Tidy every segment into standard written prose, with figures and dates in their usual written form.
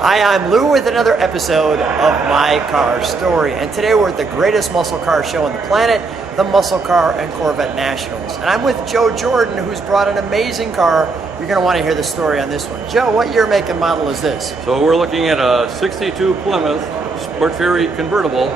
Hi, I'm Lou with another episode of My Car Story, and today we're at the greatest muscle car show on the planet, the Muscle Car and Corvette Nationals. And I'm with Joe Jordan, who's brought an amazing car. You're going to want to hear the story on this one. Joe, what year, make, and model is this? So we're looking at a 62 Plymouth Sport Fury Convertible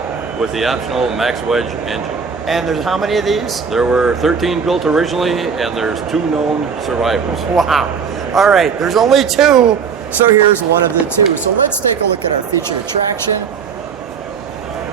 with the optional Max Wedge engine. And there's how many of these? There were 13 built originally, and there's 2 known survivors. Wow. All right, there's only 2. So here's one of the 2. So let's take a look at our featured attraction.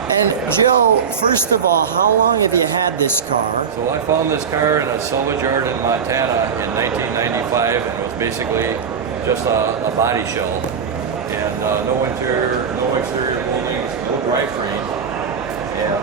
And Joe, first of all, how long have you had this car? So I found this car in a salvage yard in Montana in 1995, and it was basically just a body shell. And no interior, no exterior moldings, no drivetrain. And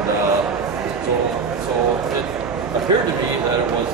so it appeared to me that it was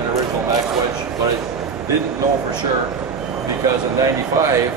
an original Max Wedge, but I didn't know for sure. Because in '95,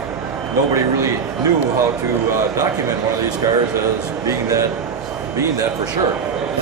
nobody really knew how to document one of these cars as being that for sure.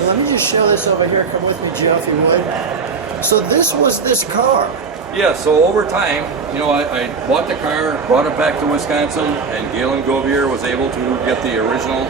Let me just show this over here. Come with me, Joe, if you would. So this was this car. Yeah. So over time, you know, I bought the car, brought it back to Wisconsin, and Galen Govier was able to get the original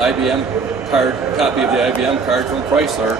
IBM copy of the IBM card from Chrysler,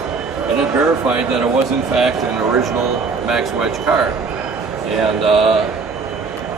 and it verified that it was in fact an original Max Wedge car. And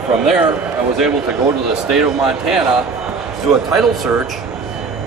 from there, I was able to go to the state of Montana, do a title search,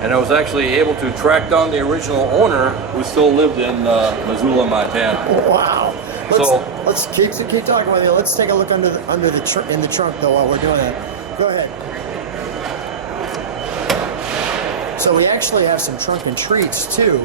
and I was actually able to track down the original owner who still lived in Missoula, Montana. Wow. Let's keep talking with you. Let's take a look in the trunk though while we're doing that. Go ahead. So we actually have some trunk and treats too,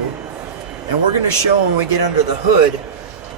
and we're going to show when we get under the hood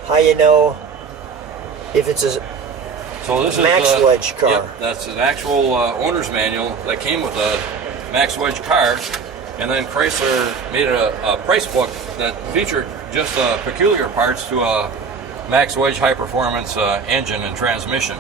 how you know if it's a Max Wedge car. Yep, that's an actual owner's manual that came with a Max Wedge car, and then Chrysler made a price book that featured just peculiar parts to a Max Wedge high performance engine and transmission.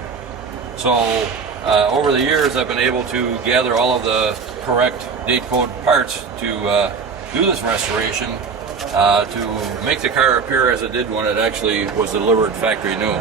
So over the years I've been able to gather all of the correct date code parts to do this restoration to make the car appear as it did when it actually was delivered factory new.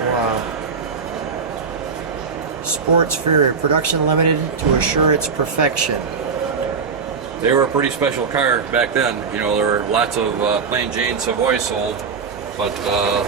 Wow. Sports Fury, production limited to assure its perfection. They were a pretty special car back then. You know, there were lots of plain Jane Savoy sold, but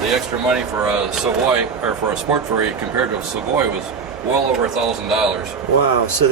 the extra money for a Savoy, or for a Sport Fury compared to a Savoy, was well over $1,000. Wow, so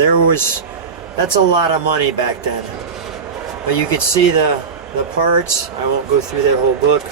that's a lot of money back then. But you could see the parts. I won't go through that whole book.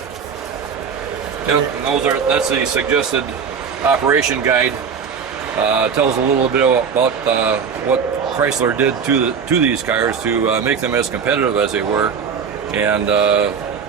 Yeah, that's the suggested operation guide. Tells a little bit about what Chrysler did to these cars to make them as competitive as they were, and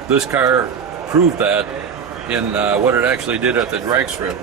this car proved that in what it actually did at the drag strip.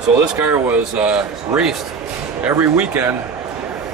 So this car was raced every weekend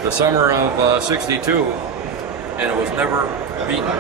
the summer of '62, and it was never beaten.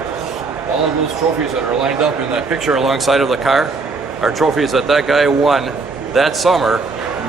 All of those trophies that are lined up in that picture alongside of the car are trophies that guy won that summer,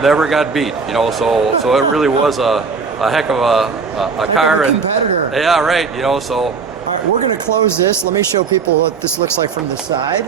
never got beat. You know, so it really was a heck of a car and competitor. Yeah, right. You know, so. All right, we're going to close this. Let me show people what this looks like from the side.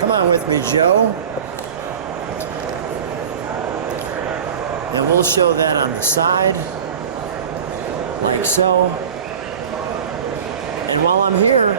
Come on with me, Joe. And we'll show that on the side, like so. And while I'm here,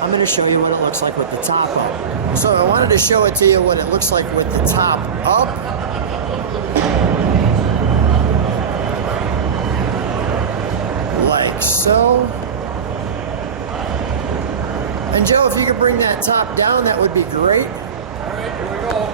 I'm going to show you what it looks like with the top up. So I wanted to show it to you what it looks like with the top up. Like so. And Joe, if you could bring that top down, that would be great. All right, here we go.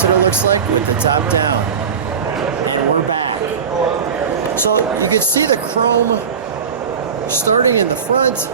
that's what it looks like with the top down. And we're back. So you can see the chrome starting in the front,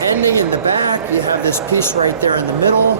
ending in the back. You have this piece right there in the middle.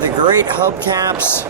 The great hubcaps,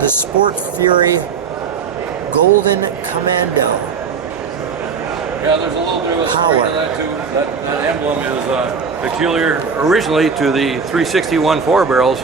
the Sport Fury Golden Commando. Yeah, there's a little bit of a story to that too. That emblem is peculiar originally to the 361 4 barrels,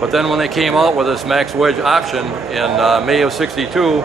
but then when they came out with this Max Wedge option in May of '62,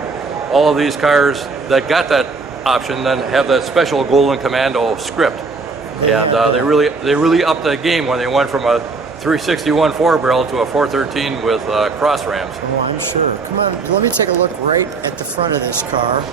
all of these cars that got that option then have that special Golden Commando script, and they really upped the game when they went from a 361 4 barrel to a 413 with cross rams. Oh, I'm sure. Come on, let me take a look right at the front of this car.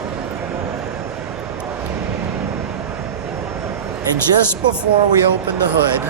And just before we open the hood,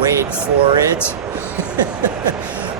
wait for it.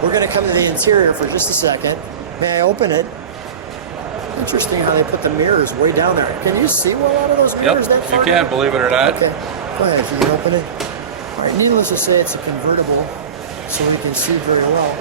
We're going to come to the interior for just a second. May I open it? Interesting how they put the mirrors way down there. Can you see well out of those mirrors that far? You can, believe it or not. Okay, go ahead, you can open it. All right, needless to say, it's a convertible, so we can see very well.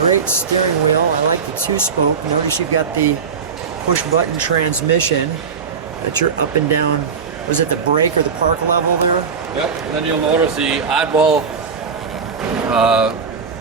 Great steering wheel. I like the two-spoke. Notice you've got the push-button transmission that you're up and down. Was it the brake or the park level there? Yep. And then you'll notice the oddball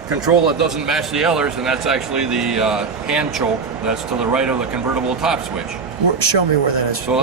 control that doesn't match the others, and that's actually the hand choke that's to the right of the convertible top switch. Show me where that is. So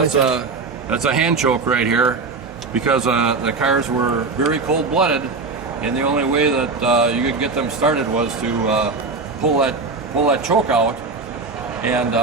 that's a hand choke right here, because the cars were very cold-blooded, and the only way that you could get them started was to pull that choke out, and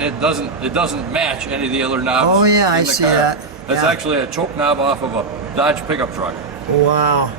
it doesn't match any of the other knobs. Oh yeah, in I the see car. that. That's Yeah. actually a choke knob off of a Dodge pickup truck. Wow,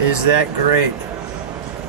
is that great?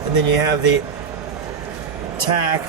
And then you have the tack.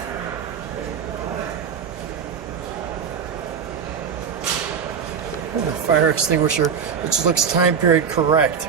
And the fire extinguisher, which looks time period correct.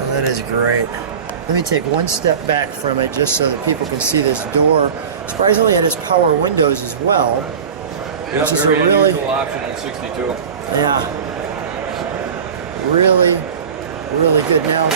Oh, that is great. Let me take one step back from it just so that people can see this door. Surprisingly, it has power windows as well. Yeah, Which is very a really, unusual option in '62. yeah, really, really good. Now,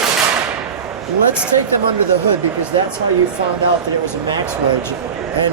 let's take them under the hood, because that's how you found out that it was a Max Wedge. And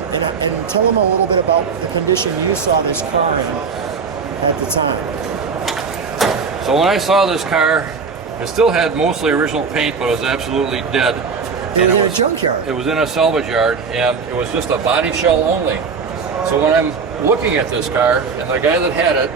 tell them a little bit about the condition you saw this car in at the time. So when I saw this car, it still had mostly original paint, but it was absolutely dead. It was in a was junkyard. It was in a salvage yard, and it was just a body shell only. So when I'm looking at this car, and the guy that had it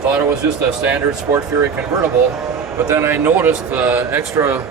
thought it was just a standard Sport Fury convertible, but then I noticed the extra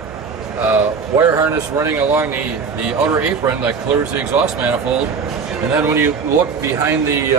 wire harness running along the outer apron that clears the exhaust manifold, and then when you look behind the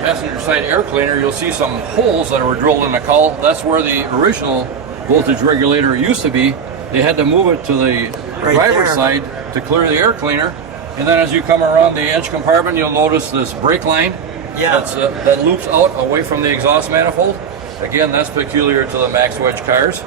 passenger side air cleaner, you'll see some holes that were drilled in the cowl. That's where the original voltage regulator used to be. They had to move it to the driver's side to clear the air cleaner. And then as you come around the edge compartment, you'll notice this brake line that loops out away from the exhaust manifold. Again, that's peculiar to the Max Wedge cars.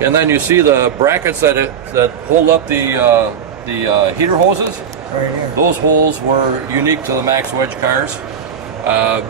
And then you see the brackets that hold up the heater hoses. Right here. Those holes were unique to the Max Wedge cars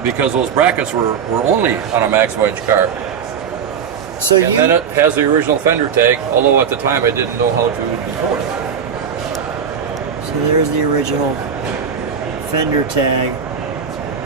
because those brackets were only on a Max Wedge car. So and then it has the original fender tag, although at the time I didn't know how to control it. So there's the original fender tag.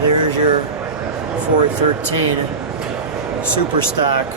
There's your 413 super stock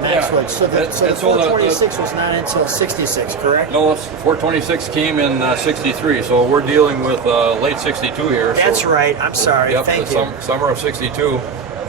Max Wedge. So the 426 was not until 66, correct? No, 426 came in 63, so we're dealing with late 62 here. That's right. I'm sorry. Yep, Thank you. Summer of 62.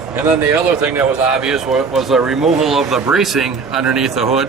And then the other thing that was obvious was the removal of the bracing underneath the hood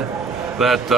that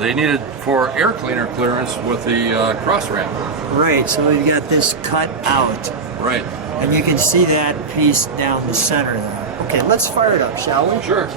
they needed for air cleaner clearance with the cross ramp. Right, so you got this cut out. Right. And you can see that piece down the center there. Okay, let's fire it up, shall we? Sure.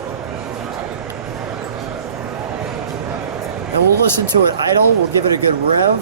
And we'll listen to it idle. We'll give it a good rev.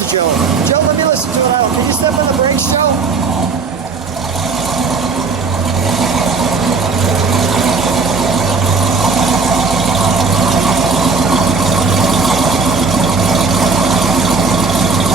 to Joe. Joe, let me listen to it out. Can you step on the brakes, Joe?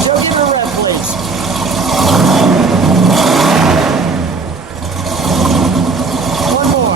Joe, give me a rev, please. One more.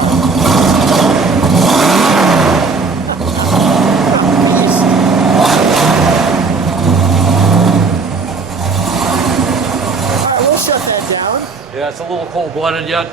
Shut that down. Yeah, it's a little cold-blooded yet.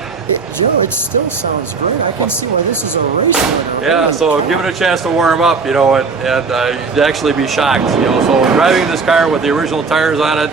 Joe, it still sounds great. I can see why this is a race winner. Yeah, so give it a chance to warm up, you know, and you'd actually be shocked, you know. So driving this car with the original tires on it,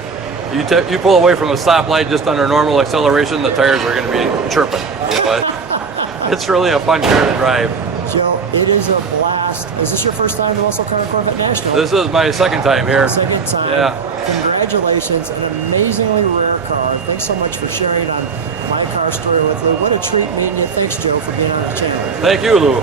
you pull away from a stoplight just under normal acceleration, the tires are going to be chirping. You know, it's really a fun car to drive. Joe, it is a blast. Is this your first time in the Muscle Car and Corvette National? This is my second time here. Second time. Yeah. Congratulations, an amazingly rare car. Thanks so much for sharing on my car story with me. What a treat meeting you. Thanks, Joe, for being on the channel. Thank you, Lou.